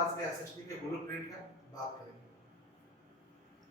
Class में SST के blueprint का बात करेंगे।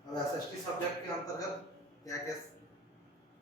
अब एसएसटी सब्जेक्ट के अंतर्गत क्या क्या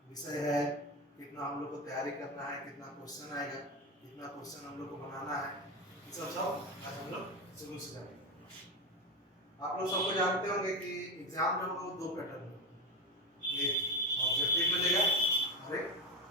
विषय है, कितना हम लोग को तैयारी करना है, कितना क्वेश्चन आएगा, कितना क्वेश्चन हम लोग को बनाना है, ये सब आज हम लोग शुरू से जानेंगे। आप लोग सबको जानते होंगे कि एग्जाम जो होगा वो दो पैटर्न में, एक ऑब्जेक्टिव मिलेगा और एक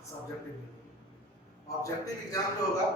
सब्जेक्टिव मिलेगा। ऑब्जेक्टिव एग्जाम जो होगा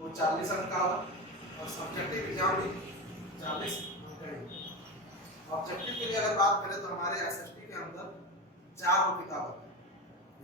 वो 40 अंक का होगा और सब्जेक्टिव एग्जाम भी 40 अंक का ही। ऑब्जेक्टिव के लिए अगर बात करें तो हमारे एसएसटी के अंदर 4 किताब होती है,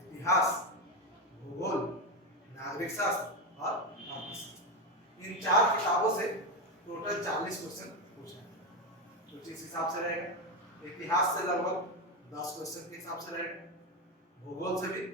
इतिहास, भूगोल, नागरिक शास्त्र और अर्थशास्त्र। इन 4 किताबों से टोटल 40 क्वेश्चन पूछा है। कुछ इस हिसाब से रहेगा, इतिहास से लगभग 10 क्वेश्चन के हिसाब से रहेगा, भूगोल से भी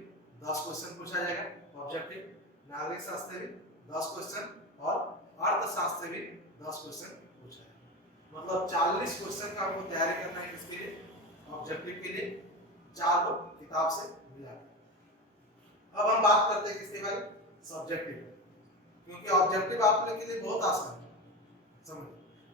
10 क्वेश्चन पूछा जाएगा ऑब्जेक्टिव, नागरिक शास्त्र से भी 10 क्वेश्चन और अर्थशास्त्र से भी 10 क्वेश्चन पूछा है। मतलब 40 क्वेश्चन का आपको तैयारी करना है किसके लिए, ऑब्जेक्टिव के लिए, 4 किताब से मिला। अब हम बात करते हैं किसके बारे में, सब्जेक्टिव, क्योंकि ऑब्जेक्टिव आप लोगों के लिए बहुत आसान है समझ,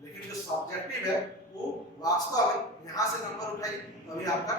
लेकिन जो सब्जेक्टिव है वो वास्तव में यहाँ से नंबर उठाइए तभी आपका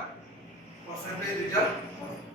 परसेंटेज रिजल्ट बनेगा।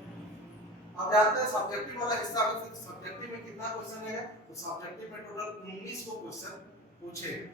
आप जानते हैं सब्जेक्टिव वाला हिस्सा में सब्जेक्टिव में कितना क्वेश्चन रहेगा, तो सब्जेक्टिव में टोटल 19 को क्वेश्चन पूछेगा,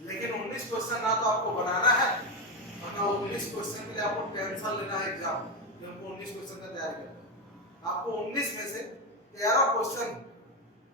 लेकिन 19 क्वेश्चन ना तो आपको बनाना है और ना 19 क्वेश्चन के लिए आपको टेंशन लेना है एग्जाम में, आपको 19 क्वेश्चन का तैयारी करना है। आपको 19 में से 13 क्वेश्चन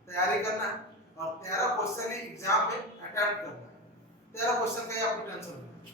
तैयारी करना है और 13 क्वेश्चन ही एग्जाम में अटेम्प्ट करना है। 13 क्वेश्चन का ही आपको टेंशन लेना है।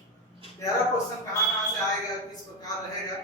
13 क्वेश्चन कहाँ से आएगा, किस प्रकार रहेगा,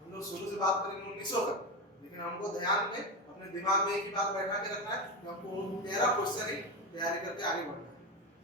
हम लोग शुरू से बात करेंगे 1900 तक, लेकिन हमको ध्यान में अपने दिमाग में एक ही बात बैठा के रखना है कि हमको 13 क्वेश्चन ही तैयारी करके आगे बढ़ना है।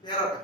13 तक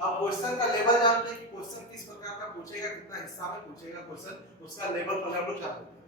अब क्वेश्चन का लेवल जानते हैं कि क्वेश्चन किस प्रकार का पूछेगा, कितना हिस्सा में पूछेगा क्वेश्चन, उसका लेवल पहले हम लोग जानते हैं।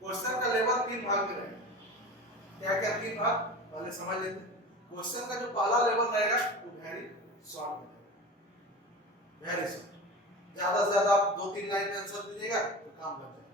क्वेश्चन का लेवल 3 भाग में रहेगा। क्या क्या 3 भाग पहले समझ लेते हैं। क्वेश्चन का जो पहला लेवल रहेगा वो वेरी शॉर्ट में, वेरी शॉर्ट, ज्यादा से ज्यादा आप 2-3 लाइन में आंसर दीजिएगा तो काम बन जाएगा।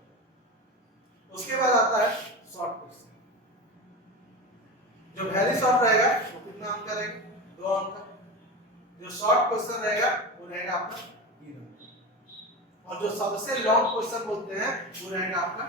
उसके बाद आता है शॉर्ट क्वेश्चन, जो वेरी शॉर्ट रहेगा वो कितना अंक का रहेगा, 2 अंक का। जो शॉर्ट क्वेश्चन रहेगा वो रहेगा आपका 3 अंक, और जो सबसे लॉन्ग क्वेश्चन बोलते हैं वो रहेगा आपका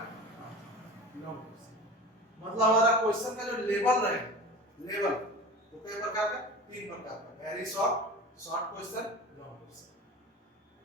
लॉन्ग क्वेश्चन। मतलब हमारा क्वेश्चन का जो लेवल रहेगा, लेवल वो कई प्रकार का, 3 प्रकार का, very short, short question, long question.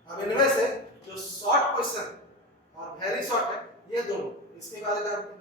अब इनमें से जो शॉर्ट क्वेश्चन और वेरी शॉर्ट है ये दोनों, इसके बारे में जानते हैं।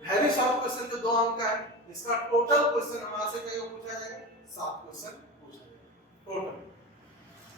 वेरी शॉर्ट क्वेश्चन जो 2 अंक का है, इसका टोटल क्वेश्चन हमारे से कई पूछा जाएगा, 7 क्वेश्चन पूछा जाएगा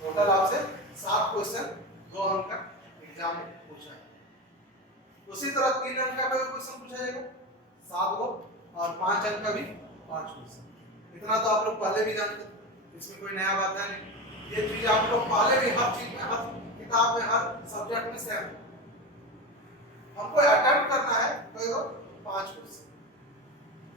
टोटल आपसे 7 क्वेश्चन 2 अंक का एग्जाम में पूछा है। उसी तरह 3 अंक का भी क्वेश्चन पूछा जाएगा 7 गो, और 5 अंक का भी 5 क्वेश्चन। इतना तो आप लोग पहले भी जानते हैं, इसमें कोई नया बात है नहीं। ये चीज आप लोग पहले भी हर चीज में, हर किताब में, हर सब्जेक्ट में सेम। हमको अटेम्प्ट करना है तो 5 क्वेश्चन,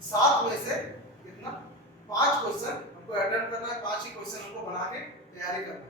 7 में से कितना 5 क्वेश्चन हमको अटेम्प्ट करना है, 5 ही क्वेश्चन हमको बना के तैयारी करना है।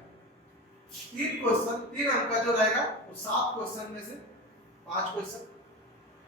3 क्वेश्चन 3 अंक का जो रहेगा वो 7 क्वेश्चन में से 5 क्वेश्चन,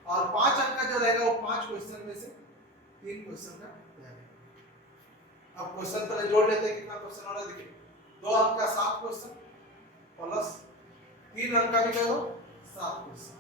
और 5 अंक का जो रहेगा वो 5 क्वेश्चन में से 3 क्वेश्चन का तैयारी। अब क्वेश्चन पहले जोड़ लेते हैं, कितना क्वेश्चन हो रहा है देखिए, 2 अंक का 7 क्वेश्चन प्लस 3 अंक का भी कहो 7 क्वेश्चन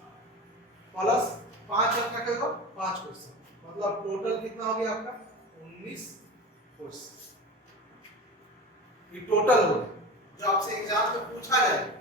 प्लस 5 अंक का कहो 5 क्वेश्चन, मतलब टोटल कितना हो गया आपका 19 क्वेश्चन। ये टोटल हो गया जो आपसे एग्जाम में पूछा जाएगा,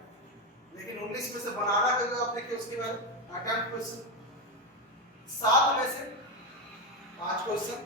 लेकिन 19 में से बनाना करेगा आप देखिए। उसके बाद अटेम्प्ट क्वेश्चन 7 में से 5 क्वेश्चन,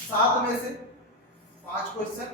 7 में से 5 क्वेश्चन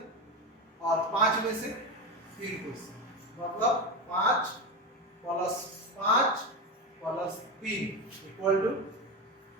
और 5 में से 3 क्वेश्चन, मतलब 5 plus 5 plus 3 equal to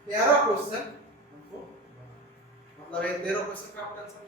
13 question हमको, मतलब ये 13 क्वेश्चन का आप टेंशन,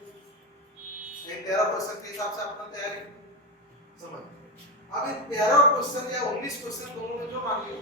ये 13 क्वेश्चन के हिसाब से अपना तैयारी समझ। अब ये 13 क्वेश्चन या 19 क्वेश्चन दोनों में जो मान लियो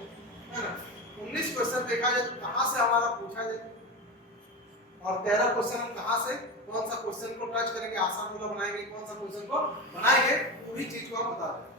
है ना, 19 क्वेश्चन देखा जाए तो कहां से हमारा पूछा जाए, और 13 क्वेश्चन हम कहां से कौन सा क्वेश्चन को टच करेंगे, आसान वाला बनाएंगे, कौन सा क्वेश्चन को बनाएंगे, पूरी चीज को हम बता दें।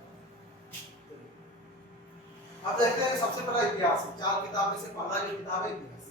अब देखते हैं सबसे पहला इतिहास, 4 किताब में से पहला जो किताब है इतिहास।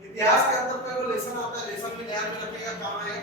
इतिहास के अंदर कोई वो लेसन आता है, लेसन में ध्यान में रखिएगा, काम आएगा।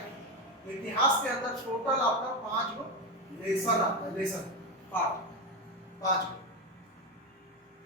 इतिहास के अंदर टोटल आपका 5 गो लेसन आता है, लेसन पार्ट 5 गो।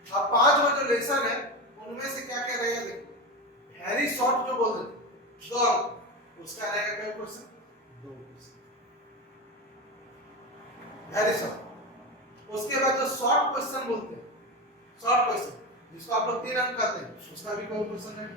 अब 5 गो जो लेसन है उनमें से क्या क्या रहेगा देखिए, हैरी शॉर्ट जो बोल रहे थे 2 अंक, उसका रहेगा क्या क्वेश्चन, 2 क्वेश्चन हैरी शॉर्ट। उसके बाद जो शॉर्ट क्वेश्चन बोलते हैं, शॉर्ट क्वेश्चन जिसको आप लोग 3 अंक कहते हैं, उसका भी कोई क्वेश्चन है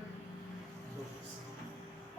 2 क्वेश्चन।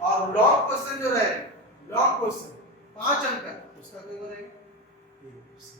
और लॉन्ग क्वेश्चन जो रहेगा, लॉन्ग क्वेश्चन 5 अंक का, उसका कोई रहेगा 1 क्वेश्चन।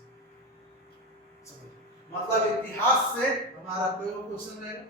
मतलब इतिहास से हमारा कोई क्वेश्चन रहेगा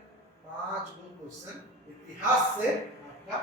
5 गो क्वेश्चन, इतिहास से आपका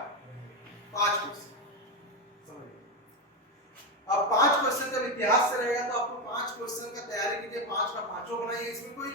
5 क्वेश्चन। अब 5 क्वेश्चन जब इतिहास से रहेगा तो आपको 5 क्वेश्चन का तैयारी कीजिए, 5 का 5 बनाइए, इसमें कोई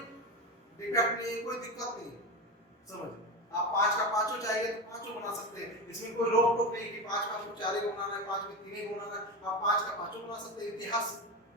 डिफेक्ट नहीं है, कोई दिक्कत नहीं है, समझ। आप 5 का 5 चाहिए तो 5 बना सकते हैं, इसमें कोई रोक टोक नहीं कि 5 का आपको 4 ही बनाना है, 5 में 3 ही बनाना है, आप 5 का 5 बना सकते हैं इतिहास।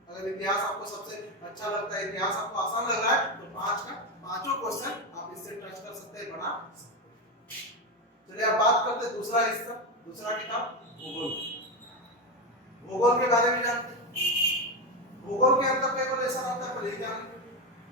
अगर इतिहास आपको सबसे अच्छा लगता है, इतिहास आपको आसान लग रहा है, तो 5 का 5 क्वेश्चन आप इससे टच कर सकते हैं, बना सकते हैं। चलिए अब बात करते हैं दूसरा हिस्सा, दूसरा किताब भूगोल। भूगोल के बारे में जानते हैं। भूगोल के अंदर क्या लेसन आता है, पहले जान।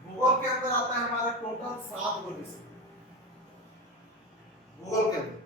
भूगोल के अंदर आता है हमारा टोटल 7 गो लेसन। भूगोल के अंदर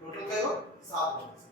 टोटल क्या हो 7 गो लेसन।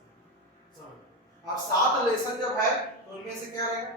अब 7 लेसन जब है तो उनमें से क्या रहेगा,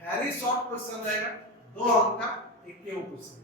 हैरी शॉर्ट क्वेश्चन रहेगा 2 अंक का, 1 क्वेश्चन,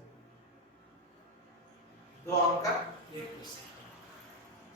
2 अंक का 1 क्वेश्चन।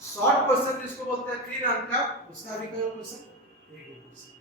शॉर्ट क्वेश्चन जिसको बोलते हैं 3 अंक का, उसका भी कोई क्वेश्चन 1 क्वेश्चन,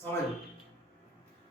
समझ लो।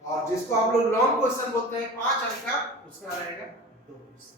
और जिसको आप लोग लॉन्ग क्वेश्चन बोलते हैं 5 अंक का, उसका रहेगा 2 क्वेश्चन।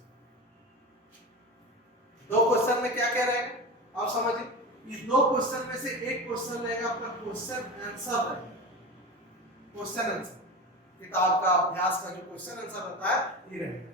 2 क्वेश्चन में क्या क्या रहेगा आप समझिए, इस 2 क्वेश्चन में से 1 क्वेश्चन रहेगा आपका क्वेश्चन आंसर रहेगा, क्वेश्चन आंसर, किताब का अभ्यास का जो क्वेश्चन आंसर होता है ये रहेगा।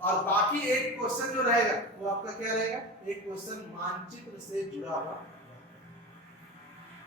और बाकी 1 क्वेश्चन जो रहेगा वो आपका क्या रहेगा, 1 क्वेश्चन मानचित्र से जुड़ा हुआ।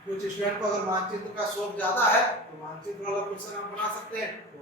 कुछ स्टूडेंट को अगर मानचित्र का शौक ज्यादा है तो मानचित्र वाला क्वेश्चन आप बना सकते हैं, तो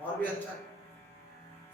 और भी अच्छा है,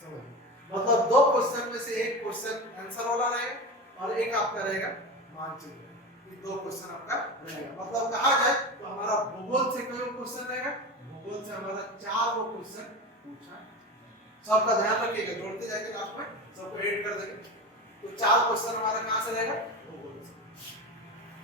समझिए। मतलब 2 क्वेश्चन में से 1 क्वेश्चन आंसर वाला रहेगा और 1 आपका रहेगा मानचित्र। ये 2 क्वेश्चन आपका रहेगा। मतलब कहा जाए तो हमारा भूगोल से कोई क्वेश्चन रहेगा, भूगोल से हमारा 4 गो क्वेश्चन पूछा। सबका ध्यान रखिएगा, जोड़ते जाके लास्ट में सबको ऐड कर देंगे। तो 4 क्वेश्चन हमारा कहां से रहेगा, भूगोल से।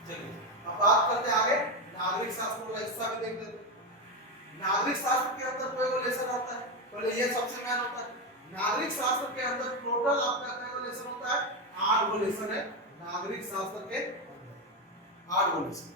चलिए अब बात करते हैं आगे, नागरिक शास्त्र वाला हिस्सा भी देख लेते हैं। नागरिक शास्त्र के अंदर कोई लेसन आता है, पहले ये सबसे मेन होता है। नागरिक शास्त्र के अंदर टोटल आपका कितना लेसन होता है, 8 गो लेसन है नागरिक शास्त्र के अंदर, 8 गो लेसन।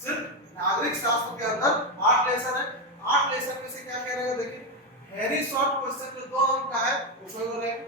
सिर्फ नागरिक शास्त्र के अंदर 8 लेसन है। 8 लेसन में से क्या क्या रहेगा देखिए, हैरी शॉर्ट क्वेश्चन जो 2 अंक का है वो कोई रहेगा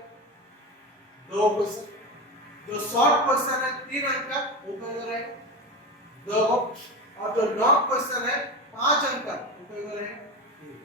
2 क्वेश्चन। जो शॉर्ट क्वेश्चन है 3 अंक का वो कोई रहेगा 2 गो। और जो लॉन्ग क्वेश्चन है 5 अंक का वो कोई रहेगा 1।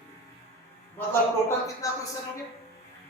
मतलब टोटल कितना क्वेश्चन हो गए,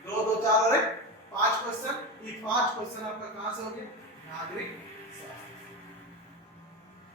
2 2 4 और 1 5 क्वेश्चन। ये 5 क्वेश्चन आपका कहां से हो गए, नागरिक शास्त्र।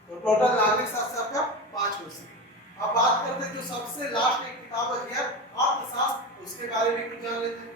तो टोटल नागरिक शास्त्र से आपका 5 क्वेश्चन। अब बात करते हैं जो सबसे लास्ट एक किताब है अर्थशास्त्र, उसके बारे में कुछ जान लेते हैं।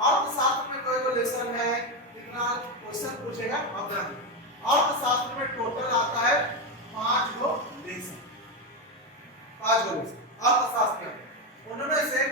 अर्थशास्त्र में कोई लेसन है, कितना क्वेश्चन पूछेगा आप ध्यान। अर्थशास्त्र में टोटल आता है 5 गो लेसन, 5 गो लेसन अर्थशास्त्र के। उनमें से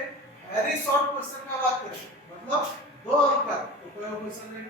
हैरी शॉर्ट क्वेश्चन का बात करें, मतलब 2 अंक का, तो कोई क्वेश्चन नहीं,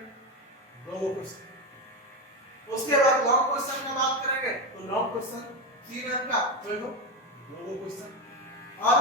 2 क्वेश्चन। उसके बाद लॉन्ग क्वेश्चन का बात करेंगे तो लॉन्ग क्वेश्चन 3 अंक का, कोई 2 क्वेश्चन। और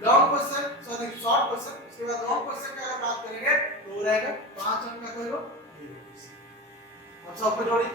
long question sorry short question, उसके बाद लॉन्ग क्वेश्चन का अगर बात करेंगे तो वो रहेगा 5 अंक का, कोई 1 क्वेश्चन। अब सब पे जोड़ी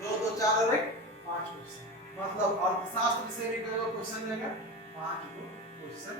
2 2 4 और 1 5 क्वेश्चन। मतलब अर्थशास्त्र से भी कोई क्वेश्चन रहेगा 5 क्वेश्चन।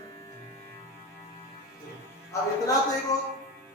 अब इतना तो एक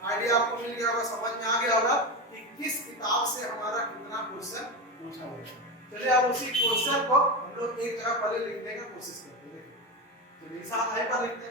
आइडिया आपको मिल गया होगा, समझ में आ गया होगा कि किस किताब से हमारा कितना क्वेश्चन पूछा होगा। चलिए अब उसी क्वेश्चन को हम लोग एक जगह पहले लिखने का कोशिश करते हैं। चलिए साथ आई पर लिखते हैं।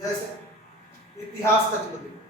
जैसे इतिहास का, चलो देखो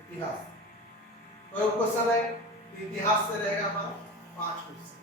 इतिहास कोई क्वेश्चन है, इतिहास से रहेगा हमारा 5 क्वेश्चन,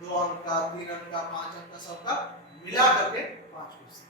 2 अंक का, 3 अंक का, 5 अंक का, सबका मिला करके 5 क्वेश्चन।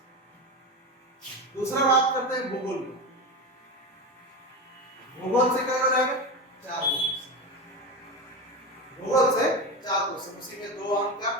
दूसरा बात करते हैं भूगोल की। भूगोल से क्या हो जाएगा 4 क्वेश्चन, भूगोल से 4 क्वेश्चन, उसी में 2 अंक का,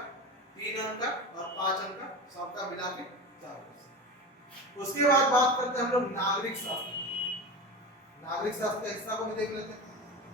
3 अंक का और 5 अंक का, सबका मिला के 4 क्वेश्चन। उसके बाद बात करते हैं हम लोग नागरिक शास्त्र। नागरिक शास्त्र का हिस्सा को भी देख लेते हैं।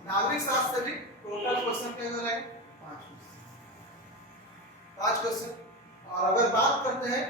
नागरिक शास्त्र से भी टोटल क्वेश्चन क्या हो जाएगा 5 क्वेश्चन, 5 क्वेश्चन। और अगर बात करते हैं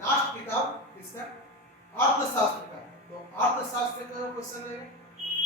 लास्ट किताब किसका, अर्थशास्त्र का, तो अर्थशास्त्र का क्वेश्चन रहेगा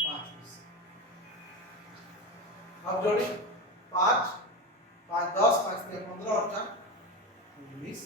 5 क्वेश्चन। अब जोड़ी 5 5 10 5 3 15 और 4 19,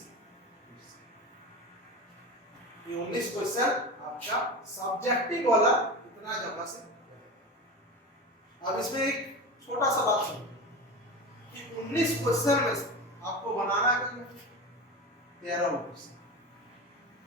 ये 19 क्वेश्चन आपका सब्जेक्टिव वाला इतना जगह से। अब इसमें एक छोटा सा बात सुनिए कि 19 क्वेश्चन में से आपको बनाना है 13 क्वेश्चन,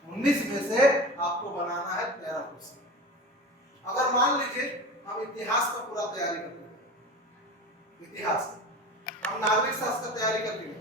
19 में से आपको बनाना है 13 क्वेश्चन। अगर मान लीजिए हम इतिहास का पूरा तैयारी करते हैं, इतिहास हम नागरिक शास्त्र का तैयारी करते हैं,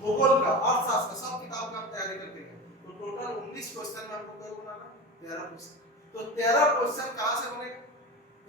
भूगोल का, अर्थशास्त्र का, सब किताब का हम तैयारी करते हैं, तो टोटल 19 क्वेश्चन में हमको क्या बनाना 13 क्वेश्चन। तो 13 क्वेश्चन कहां से बनेगा,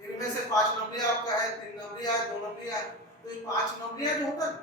इनमें से 5 नंबरी आपका है, 3 नंबरी है, 2 नंबरी है, तो ये 5 नंबरी जो होता है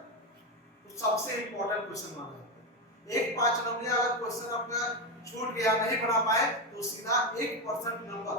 तो सबसे इंपॉर्टेंट क्वेश्चन माना जाता है। एक 5 नंबरी अगर क्वेश्चन आपका छूट गया, नहीं बना पाए, तो सीधा 1% नंबर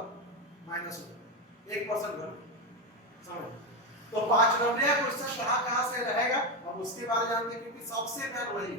माइनस हो जाएगा, 1% घट समझ। तो 5 नंबरी क्वेश्चन कहां से रहेगा, अब उसके बारे में जानते हैं, क्योंकि सबसे मेन वही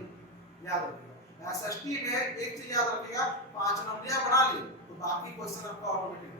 याद रखिएगा। एसएसटी में एक चीज याद रखिएगा, 5 नंबरी बना लिए तो बाकी क्वेश्चन आपका ऑटोमेटिक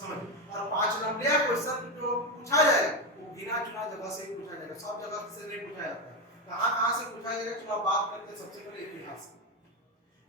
समझ। और 5 नंबरी क्वेश्चन जो पूछा जाएगा वो गिना चुना जगह से ही पूछा जाएगा, सब जगह से नहीं पूछा जाता है। कहां से पूछा जाएगा, चलो बात करते हैं सबसे पहले इतिहास की।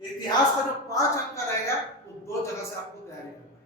इतिहास का जो 5 अंक का रहेगा वो 2 जगह से आपको तैयारी करना है,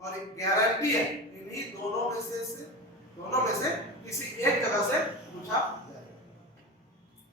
और एक गारंटी है इन्हीं दोनों में से किसी एक जगह से पूछा जाएगा।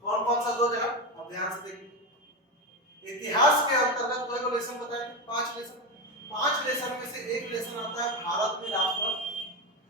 कौन कौन सा 2 जगह, अब ध्यान से देखिए। इतिहास के अंतर्गत कोई लेसन बताएं, 5 लेसन, 5 लेसन में से एक लेसन आता है भारत में राष्ट्र,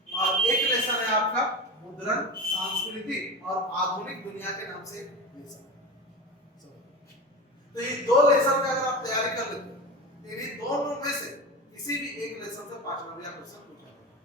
और एक लेसन है आपका मुद्रण, संस्कृति और आधुनिक दुनिया के नाम से लेसन। तो ये 2 लेसन का अगर आप तैयारी कर लेते हैं तो इन दोनों में से किसी भी एक लेसन से 5 नंबर का क्वेश्चन पूछा जाएगा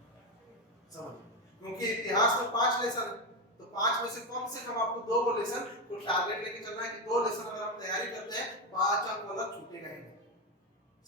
समझ। क्योंकि इतिहास में 5 लेसन है, तो 5 में से कम आपको 2 लेसन को टारगेट लेके चलना है कि 2 लेसन अगर हम तैयारी करते हैं 5 अंक वाला छूटेगा ही नहीं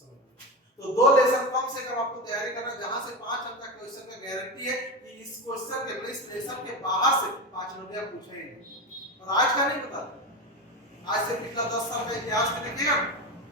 समझ। तो 2 लेसन कम से कम आपको तैयारी करना है, जहां से 5 अंक का क्वेश्चन का गारंटी है कि इस क्वेश्चन के, इस लेसन के बाहर से 5 नंबर पूछा ही नहीं। और आज का नहीं बता, आज से पिछला 10 साल का इतिहास में देखिएगा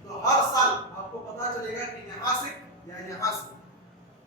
तो हर साल आपको पता चलेगा कि यहां से या यहां से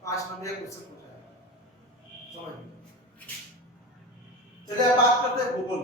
5 नंबर क्वेश्चन पूछा है समझ। चलिए अब बात करते हैं भूगोल।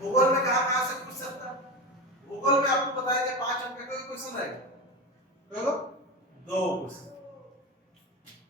भूगोल में कहां से पूछ सकता है, भूगोल में आपको बताया कि 5 अंक का कोई क्वेश्चन रहेगा, देखो 2 क्वेश्चन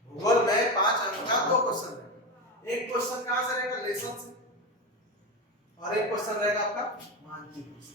भूगोल में 5 अंक का 2 क्वेश्चन रहेगा। एक क्वेश्चन कहां से रहेगा, लेसन से, और एक क्वेश्चन रहेगा आपका मानचित्र से।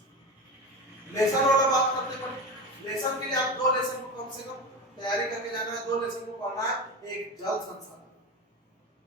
लेसन वाला बात करते हैं, लेसन के लिए आप 2 लेसन को कम से कम तैयारी करके जाना है, 2 लेसन को पढ़ना है। एक जल संसाधन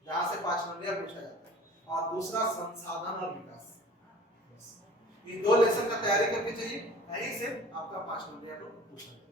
जहां से 5 नंबर पूछा जाता है, और दूसरा संसाधन और विकास। ये 2 लेसन का तैयारी करके चाहिए, यहीं से आपका 5 नंबर को पूछा जाएगा।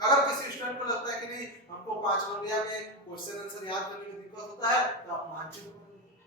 अगर किसी स्टूडेंट को लगता है कि नहीं हमको 5 नंबर में क्वेश्चन आंसर याद करने में दिक्कत होता है, तो आप मानचित्र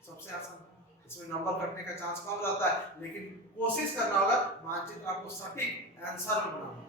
सबसे आसान, इसमें नंबर कटने का चांस कम रहता है, लेकिन कोशिश करना होगा मानचित्र आपको सटीक आंसर में बनाना,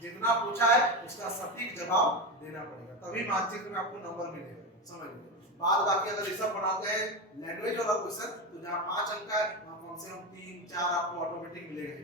जितना पूछा है उसका सटीक जवाब देना पड़ेगा, तभी मानचित्र में आपको नंबर मिलेगा समझ लीजिए। बाद बाकी अगर ये सब बनाते हैं लैंग्वेज वाला क्वेश्चन, तो जहां 5 अंक का कम से कम 3 4 आपको ऑटोमेटिक मिलेगा,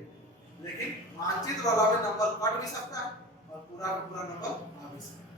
लेकिन मानचित्र वाला में नंबर कट भी सकता है और पूरा का पूरा नंबर आ भी सकता है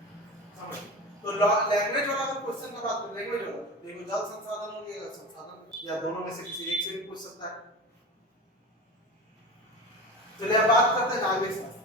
समझ। तो लैंग्वेज वाला अगर क्वेश्चन का बात करें, लैंग्वेज वाला देखो जल संसाधन हो गया, संसाधन या दोनों में से किसी एक से भी पूछ सकता है। चलिए अब बात करते हैं नागरिक शास्त्र।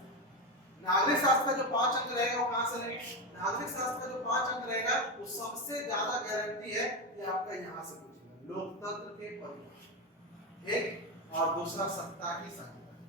नागरिक शास्त्र का जो 5 अंक रहेगा वो कहां से लेंगे, नागरिक शास्त्र का जो 5 अंक रहेगा वो सबसे ज्यादा गारंटी है कि आपका यहां से पूछेगा, लोकतंत्र के परिणाम एक और दूसरा सत्ता की साझेदारी।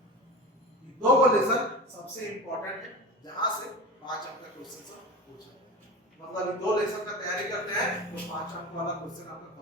ये 2 लेसन सबसे इंपॉर्टेंट है जहां से 5 अंक का क्वेश्चन पूछा जाएगा। मतलब 2 लेसन का तैयारी करते हैं तो 5 अंक वाला क्वेश्चन आपका कवर।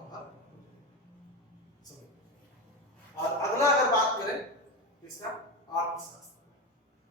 और अगला अगर बात करें किसका, अर्थशास्त्र,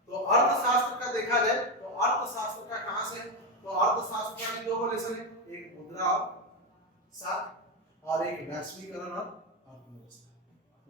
तो अर्थशास्त्र का देखा जाए तो अर्थशास्त्र का कहां से तो अर्थशास्त्र का भी दो लेसन है, एक मुद्रा और साख और एक वैश्वीकरण और अर्थव्यवस्था।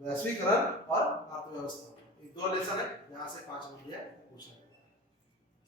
वैश्वीकरण और अर्थव्यवस्था ये दो लेसन है, यहाँ से 5 नंबर पूछा है।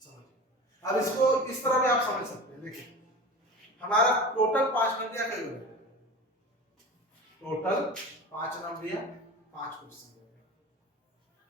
समझिए। अब इसको इस तरह भी आप समझ सकते हैं। देखिए हमारा टोटल 5 नंबर का है, टोटल 5 नंबर 5 क्वेश्चन है।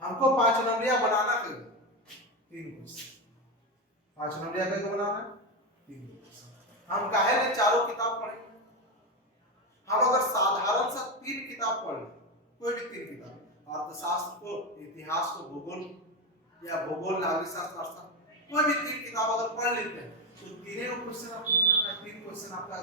हमको 5 नंबर बनाना है 3 क्वेश्चन। 5 नंबर का बनाना 3 क्वेश्चन। हम काहे ने चारों किताब पढ़े? हम अगर साधारण सा 3 किताब पढ़, कोई भी 3 किताब, अर्थशास्त्र को, इतिहास को, भूगोल या भूगोल नागरिक शास्त्र, कोई भी 3 किताब अगर पढ़ लेते हैं तो तीनों क्वेश्चन आपको बनाना है। 3 क्वेश्चन आपका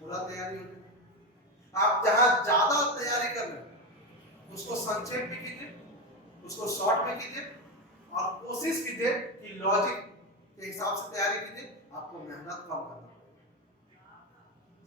पूरा तैयारी हो जाएगी। आप जहां ज्यादा तैयारी कर रहे हैं उसको संक्षेप में कीजिए, उसको शॉर्ट में कीजिए और कोशिश कीजिए कि लॉजिक के हिसाब से तैयारी कीजिए। आपको मेहनत कम करना पड़ेगा।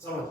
समझ,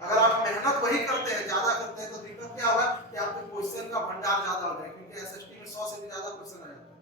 अगर आप मेहनत वही करते हैं, ज्यादा करते हैं, तो दिक्कत क्या होगा कि आपके क्वेश्चन का भंडार ज्यादा हो जाएगा, क्योंकि एसएसटी में 100 से भी ज्यादा क्वेश्चन आ जाता है।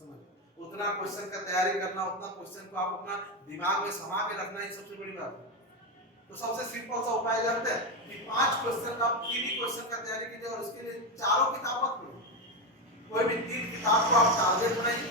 समझ, उतना क्वेश्चन का तैयारी करना, उतना क्वेश्चन को आप अपना दिमाग में समा के रखना ही सबसे बड़ी बात है। तो सबसे सिंपल सा उपाय जानते हैं कि 5 क्वेश्चन का, 3 ही क्वेश्चन का तैयारी कीजिए और उसके लिए चारों किताब मत पढ़िए। कोई भी 3 किताब को आप टारगेट बनाइए,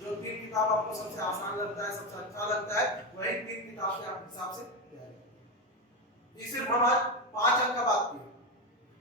जो 3 किताब आपको सबसे आसान लगता है, सबसे अच्छा लगता है, वही 3 किताब के आप हिसाब से तैयारी कीजिए। ये सिर्फ हम आज 5 अंक का बात की।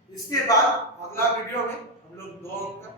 इसके बाद अगला वीडियो में हम लोग 2 अंक का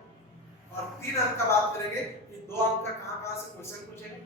और 3 अंक का बात करेंगे कि 2 अंक का कहां-कहां से क्वेश्चन पूछेंगे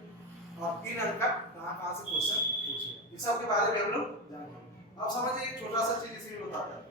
और 3 अंक का कहां-कहां से क्वेश्चन पूछेंगे। इस सब के बारे में हम लोग जानेंगे। आप समझिए एक छोटा सा चीज इसी में बताता है।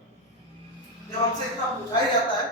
जब हमसे इतना पूछा ही जाता है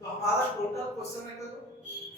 तो हमारा टोटल क्वेश्चन है तो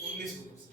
19 क्वेश्चन।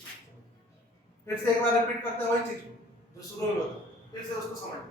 फिर से एक बार रिपीट करते हैं वही चीज को जो शुरू में बताया, फिर से उसको समझिए।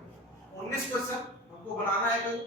19 क्वेश्चन हमको बनाना है कोई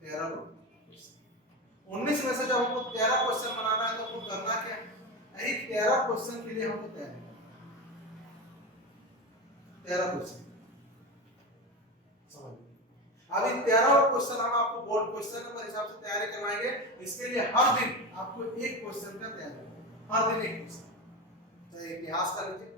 13 को। 19 में से जब हमको 13 क्वेश्चन बनाना है तो हमको करना क्या है? यही 13 क्वेश्चन के लिए हमको तैयारी करना है। 13 क्वेश्चन समझ। अभी 13 क्वेश्चन हम आपको बोर्ड क्वेश्चन के हिसाब से तैयारी करवाएंगे। इसके लिए हर दिन आपको एक क्वेश्चन का तैयारी करना है, हर दिन एक क्वेश्चन, चाहे इतिहास का लीजिए,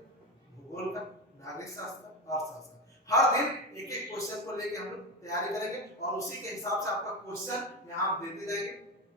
भूगोल का, नागरिक शास्त्र, अर्थशास्त्र, हर दिन एक एक क्वेश्चन को लेके हम लोग तैयारी करेंगे और उसी के हिसाब से आपका क्वेश्चन यहाँ आप देते जाएंगे।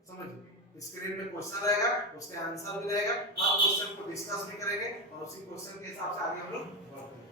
समझिए, स्क्रीन में क्वेश्चन रहेगा, उसके आंसर भी रहेगा, हर क्वेश्चन को डिस्कस भी करेंगे और उसी क्वेश्चन के हिसाब से आगे हम लोग बढ़ करेंगे।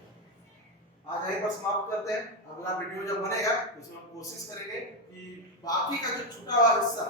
आज यहीं पर समाप्त करते हैं। अगला वीडियो जब बनेगा उसमें हम कोशिश करेंगे कि बाकी का जो छूटा हुआ हिस्सा,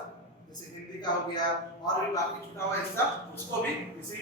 जैसे हिंदी का हो गया और भी बाकी छूटा हुआ हिस्सा, उसको भी इसी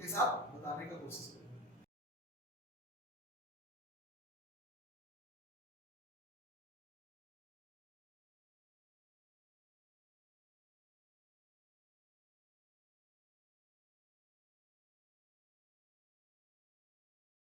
के साथ बताने का कोशिश करेंगे।